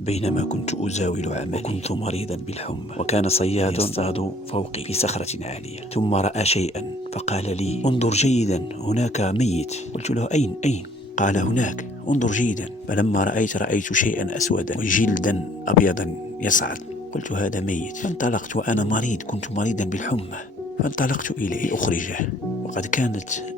بينما كنت أزاول عملي وكنت مريضا بالحمى، وكان صياد يصطاد فوقي في صخرة عالية، ثم رأى شيئا فقال لي: انظر جيدا، هناك ميت. قلت له: أين؟ قال: هناك، انظر جيدا. فلما رأيت شيئا أسودا وجلدا أبيضا يصعد. قلت: هذا ميت. فانطلقت وأنا مريض، كنت مريضا بالحمى، فانطلقت إليه لأخرجه. وقد كانت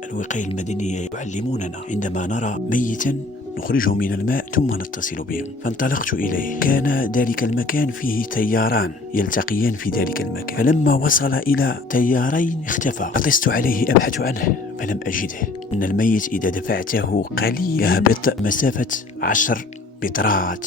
الوقاية المدنية يعلموننا عندما نرى ميتا نخرجه من الماء ثم نتصل بهم. فانطلقت إليه. كان ذلك المكان فيه تياران يلتقيان في ذلك المكان، فلما وصل إلى تيارين اختفى. عطست عليه أبحث عنه فلم أجده. إن الميت إذا دفعته قليلا يهبط مسافة 10 بترات،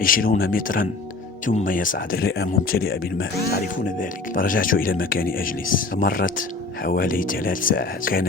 20 مترا، ثم يصعد. الرئة ممتلئة بالماء، تعرفون ذلك. فرجعت إلى المكان أجلس. فمرت حوالي 3 ساعات. كان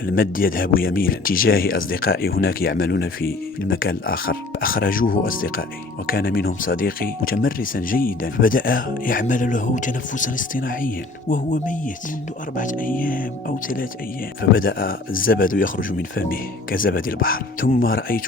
المد يذهب يمينا تجاه أصدقائي هناك يعملون في المكان الآخر. أخرجوه أصدقائي، وكان منهم صديقي متمرسا جيدا، فبدأ يعمل له تنفسا اصطناعيا وهو ميت منذ 4 أيام أو 3 أيام. فبدأ الزبد يخرج من فمه كزبد البحر. ثم رأيت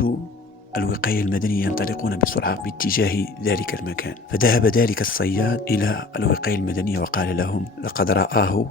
الوقاية المدنية ينطلقون بسرعة باتجاه ذلك المكان. فذهب ذلك الصياد إلى الوقاية المدنية وقال لهم: لقد رآه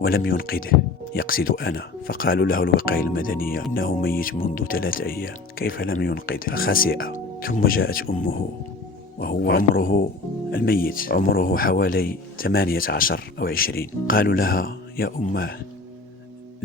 ولم ينقذه، يقصد أنا. فقالوا له الوقاية المدنية: إنه ميت منذ 3 أيام، كيف لم ينقذه؟ فخسئ. ثم جاءت أمه، وهو عمره، الميت عمره حوالي 18 أو 20. قالوا لها: يا أماه،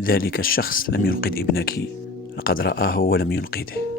ذلك الشخص لم ينقذ ابنك، لقد رآه ولم ينقذه.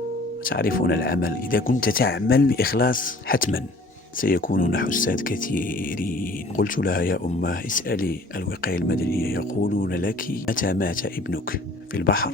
تعرفون العمل، إذا كنت تعمل بإخلاص حتما سيكونون حساد كثيرين. قلت لها: يا أماه، اسألي الوقاية المدنية، يقولون لك متى مات ابنك في البحر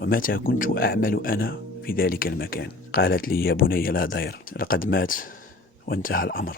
ومتى كنت أعمل أنا في ذلك المكان. قالت لي: يا بني لا ضير، لقد مات وانتهى الأمر.